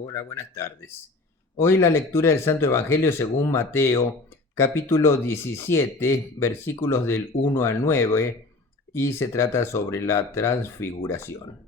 Hola, buenas tardes. Hoy la lectura del Santo Evangelio según Mateo, capítulo 17, versículos del 1 al 9, y se trata sobre la transfiguración.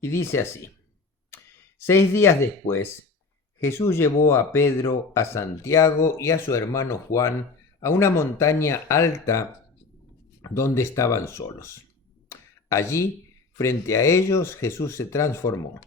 Y dice así: 6 días después, Jesús llevó a Pedro, a Santiago y a su hermano Juan a una montaña alta donde estaban solos. Allí, frente a ellos, Jesús se transformó.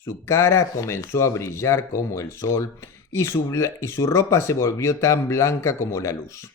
Su cara comenzó a brillar como el sol y su ropa se volvió tan blanca como la luz.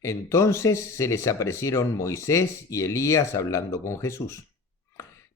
Entonces se les aparecieron Moisés y Elías hablando con Jesús.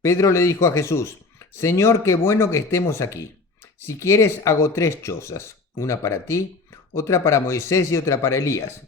Pedro le dijo a Jesús: Señor, qué bueno que estemos aquí. Si quieres, hago 3 chozas, una para ti, otra para Moisés y otra para Elías.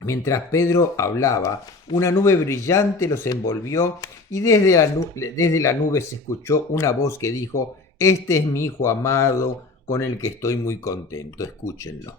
Mientras Pedro hablaba, una nube brillante los envolvió y desde la nube se escuchó una voz que dijo: Este es mi Hijo amado, con el que estoy muy contento, escúchenlo.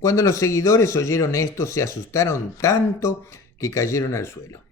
Cuando los seguidores oyeron esto, se asustaron tanto que cayeron al suelo.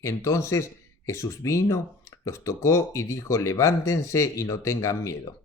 Entonces Jesús vino, los tocó y dijo: Levántense y no tengan miedo.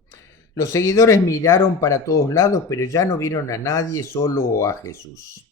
Los seguidores miraron para todos lados, pero ya no vieron a nadie, solo a Jesús.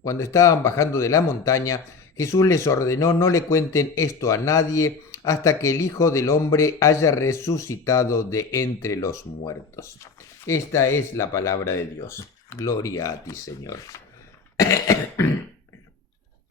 Cuando estaban bajando de la montaña, Jesús les ordenó: no le cuenten esto a nadie hasta que el Hijo del Hombre haya resucitado de entre los muertos. Esta es la palabra de Dios. Gloria a ti, Señor.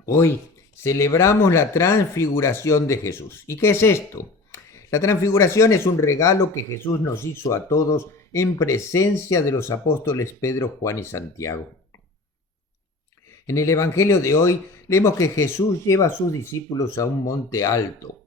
Hoy celebramos la transfiguración de Jesús. ¿Y qué es esto? La transfiguración es un regalo que Jesús nos hizo a todos en presencia de los apóstoles Pedro, Juan y Santiago. En el Evangelio de hoy leemos que Jesús lleva a sus discípulos a un monte alto.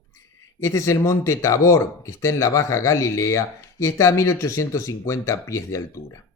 Este es el monte Tabor, que está en la Baja Galilea y está a 1850 pies de altura.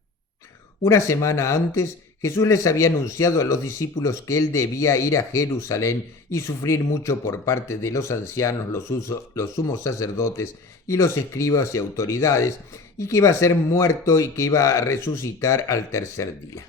Una semana antes, Jesús les había anunciado a los discípulos que él debía ir a Jerusalén y sufrir mucho por parte de los ancianos, los sumos sacerdotes y los escribas y autoridades, y que iba a ser muerto y que iba a resucitar al tercer día.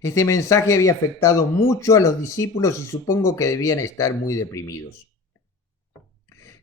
Este mensaje había afectado mucho a los discípulos y supongo que debían estar muy deprimidos.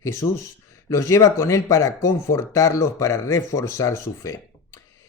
Jesús los lleva con él para confortarlos, para reforzar su fe.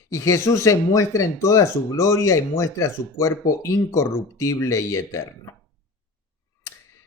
Y Jesús se muestra en toda su gloria y muestra su cuerpo incorruptible y eterno.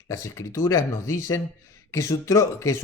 Las Escrituras nos dicen que su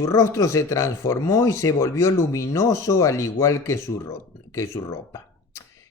rostro se transformó y se volvió luminoso al igual que su ropa.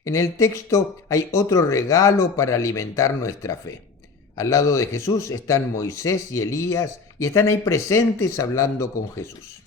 En el texto hay otro regalo para alimentar nuestra fe. Al lado de Jesús están Moisés y Elías y están ahí presentes hablando con Jesús.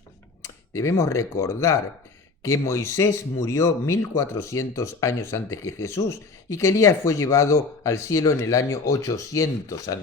Debemos recordar que Moisés murió 1400 años antes que Jesús y que Elías fue llevado al cielo en el año 850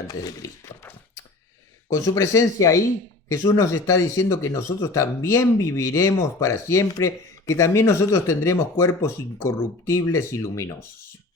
antes de Cristo. Con su presencia ahí, Jesús nos está diciendo que nosotros también viviremos para siempre, que también nosotros tendremos cuerpos incorruptibles y luminosos.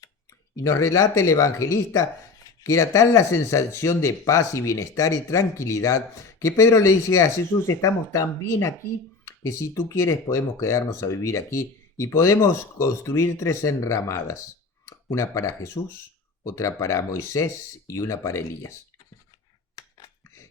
Y nos relata el evangelista que era tal la sensación de paz y bienestar y tranquilidad que Pedro le dice a Jesús: estamos tan bien aquí que si tú quieres podemos quedarnos a vivir aquí y podemos construir 3 enramadas, una para Jesús, otra para Moisés y una para Elías.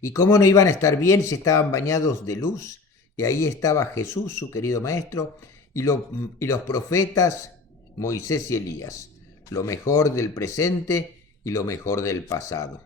¿Y cómo no iban a estar bien si estaban bañados de luz? Y ahí estaba Jesús, su querido maestro, y los profetas Moisés y Elías, lo mejor del presente y lo mejor del pasado.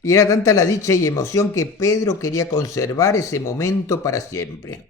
Y era tanta la dicha y emoción que Pedro quería conservar ese momento para siempre.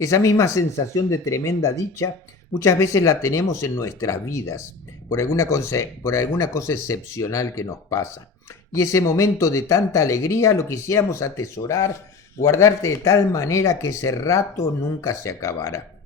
Esa misma sensación de tremenda dicha muchas veces la tenemos en nuestras vidas, por alguna cosa excepcional que nos pasa. Y ese momento de tanta alegría lo quisiéramos atesorar, guardarte de tal manera que ese rato nunca se acabara.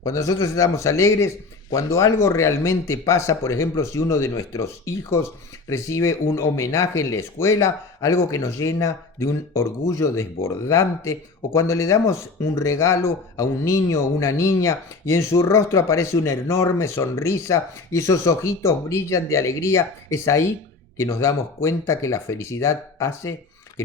Cuando nosotros estamos alegres, cuando algo realmente pasa, por ejemplo, si uno de nuestros hijos recibe un homenaje en la escuela, algo que nos llena de un orgullo desbordante, o cuando le damos un regalo a un niño o una niña y en su rostro aparece una enorme sonrisa y esos ojitos brillan de alegría, es ahí que nos damos cuenta que la felicidad hace que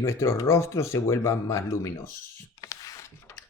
nuestros rostros se vuelvan más luminosos.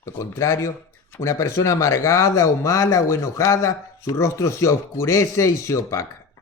Lo contrario, una persona amargada o mala o enojada, su rostro se oscurece y se opaca.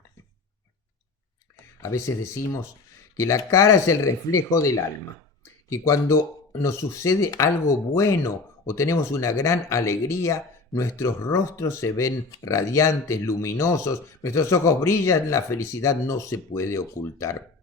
A veces decimos que la cara es el reflejo del alma, que cuando nos sucede algo bueno o tenemos una gran alegría, nuestros rostros se ven radiantes, luminosos, nuestros ojos brillan, la felicidad no se puede ocultar.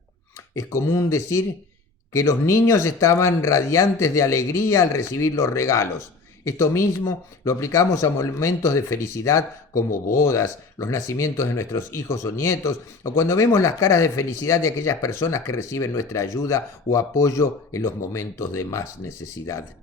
Es común decir que los niños estaban radiantes de alegría al recibir los regalos. Esto mismo lo aplicamos a momentos de felicidad como bodas, los nacimientos de nuestros hijos o nietos, o cuando vemos las caras de felicidad de aquellas personas que reciben nuestra ayuda o apoyo en los momentos de más necesidad.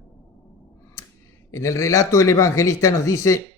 En el relato el evangelista nos dice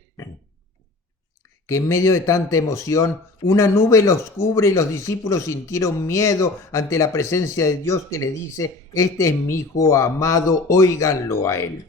que en medio de tanta emoción una nube los cubre y los discípulos sintieron miedo ante la presencia de Dios que les dice: este es mi Hijo amado, óiganlo a él.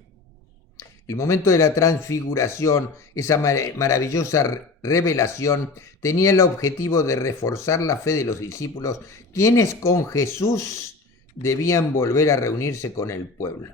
El momento de la transfiguración, esa maravillosa revelación, tenía el objetivo de reforzar la fe de los discípulos, quienes con Jesús debían volver a reunirse con el pueblo,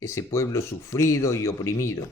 ese pueblo sufrido y oprimido,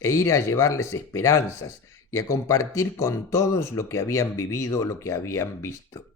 e ir a llevarles esperanzas y a compartir con todos lo que habían vivido, lo que habían visto.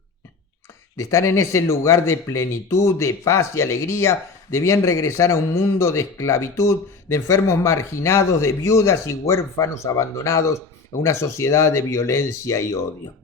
De estar en ese lugar de plenitud, de paz y alegría, debían regresar a un mundo de esclavitud, de enfermos marginados, de viudas y huérfanos abandonados, a una sociedad de violencia y odio.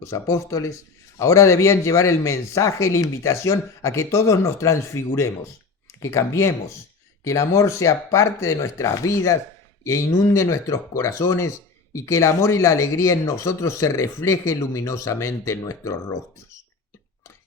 Los apóstoles ahora debían llevar el mensaje y la invitación a que todos nos transfiguremos, que cambiemos, que el amor sea parte de nuestras vidas e inunde nuestros corazones, y que el amor y la alegría en nosotros se refleje luminosamente en nuestros rostros.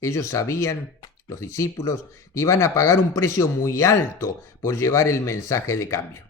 Ellos sabían, los discípulos, que iban a pagar un precio muy alto por llevar el mensaje de cambio,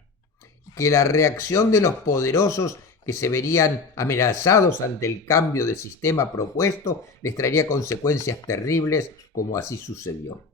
que la reacción de los poderosos que se verían amenazados ante el cambio de sistema propuesto les traería consecuencias terribles, como así sucedió.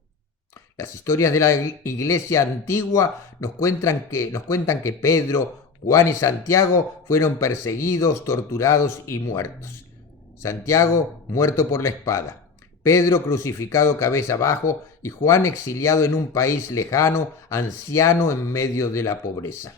Las historias de la iglesia antigua nos cuentan que Pedro, Juan y Santiago fueron perseguidos, torturados y muertos. Santiago muerto por la espada, Pedro crucificado cabeza abajo y Juan exiliado en un país lejano, anciano en medio de la pobreza.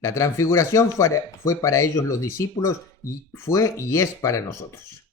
La transfiguración fue para ellos los discípulos y fue y es para nosotros.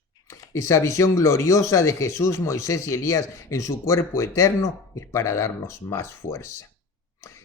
Esa visión gloriosa de Jesús, Moisés y Elías en su cuerpo eterno es para darnos más fuerza.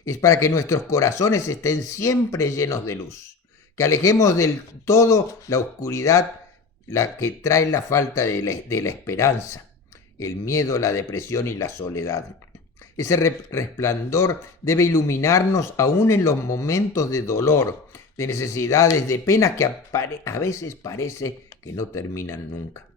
Es para que nuestros corazones estén siempre llenos de luz, que alejemos del todo la oscuridad, la que trae la falta de la esperanza, el miedo, la depresión y la soledad. Ese resplandor debe iluminarnos aún en los momentos de dolor, de necesidades, de penas que a veces parece que no terminan nunca.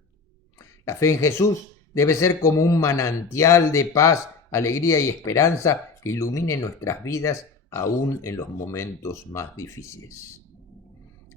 La fe en Jesús debe ser como un manantial de paz, alegría y esperanza que ilumine nuestras vidas aún en los momentos más difíciles.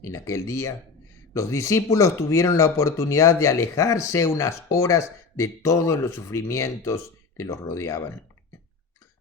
En aquel día, los discípulos tuvieron la oportunidad de alejarse unas horas de todos los sufrimientos que los rodeaban.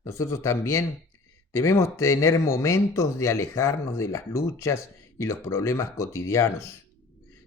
Nosotros también debemos tener momentos de alejarnos de las luchas y los problemas cotidianos.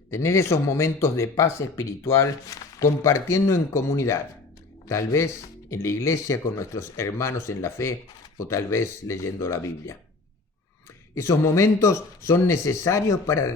Tener esos momentos de paz espiritual compartiendo en comunidad, tal vez en la iglesia con nuestros hermanos en la fe o tal vez leyendo la Biblia. Esos momentos son necesarios para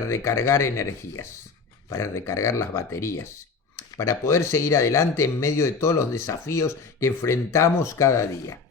recargar energías, para recargar las baterías, para poder seguir adelante en medio de todos los desafíos que enfrentamos cada día.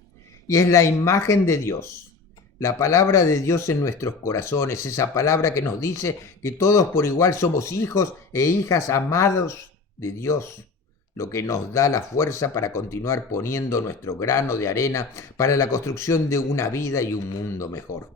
Y es la imagen de Dios, la palabra de Dios en nuestros corazones, esa palabra que nos dice que todos por igual somos hijos e hijas amados de Dios, lo que nos da la fuerza para continuar poniendo nuestro grano de arena para la construcción de una vida y un mundo mejor.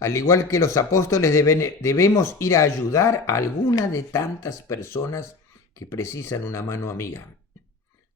Al igual que los apóstoles debemos ir a ayudar a alguna de tantas personas que precisan una mano amiga,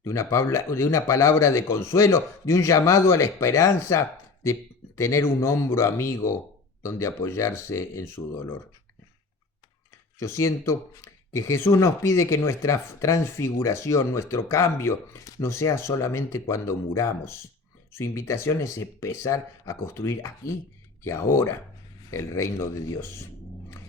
de una palabra de consuelo, de un llamado a la esperanza, de tener un hombro amigo donde apoyarse en su dolor. Yo siento que Jesús nos pide que nuestra transfiguración, nuestro cambio, no sea solamente cuando muramos. Su invitación es empezar a construir aquí y ahora el reino de Dios.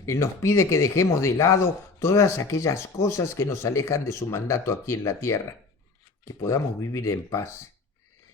Él nos pide que dejemos de lado todas aquellas cosas que nos alejan de su mandato aquí en la tierra, que podamos vivir en paz,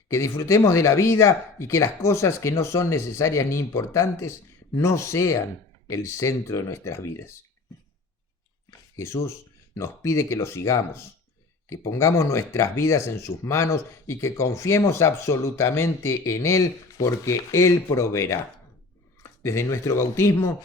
que disfrutemos de la vida y que las cosas que no son necesarias ni importantes no sean el centro de nuestras vidas. Jesús nos pide que lo sigamos, que pongamos nuestras vidas en sus manos y que confiemos absolutamente en Él, porque Él proveerá. Desde nuestro bautismo,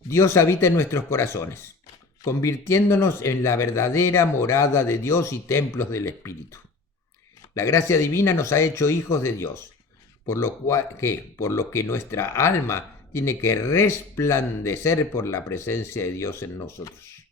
Dios habita en nuestros corazones, convirtiéndonos en la verdadera morada de Dios y templos del Espíritu. La gracia divina nos ha hecho hijos de Dios, por lo que nuestra alma tiene que resplandecer por la presencia de Dios en nosotros.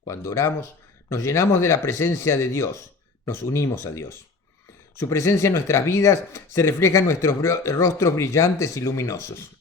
Cuando oramos, nos llenamos de la presencia de Dios, nos unimos a Dios. Su presencia en nuestras vidas se refleja en nuestros rostros brillantes y luminosos.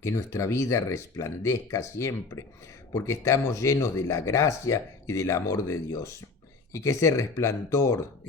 Que nuestra vida resplandezca siempre, porque estamos llenos de la gracia y del amor de Dios. Y que ese resplandor,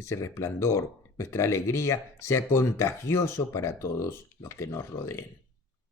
nuestra alegría, sea contagioso para todos los que nos rodeen.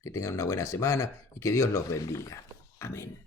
Que tengan una buena semana y que Dios los bendiga. Amén.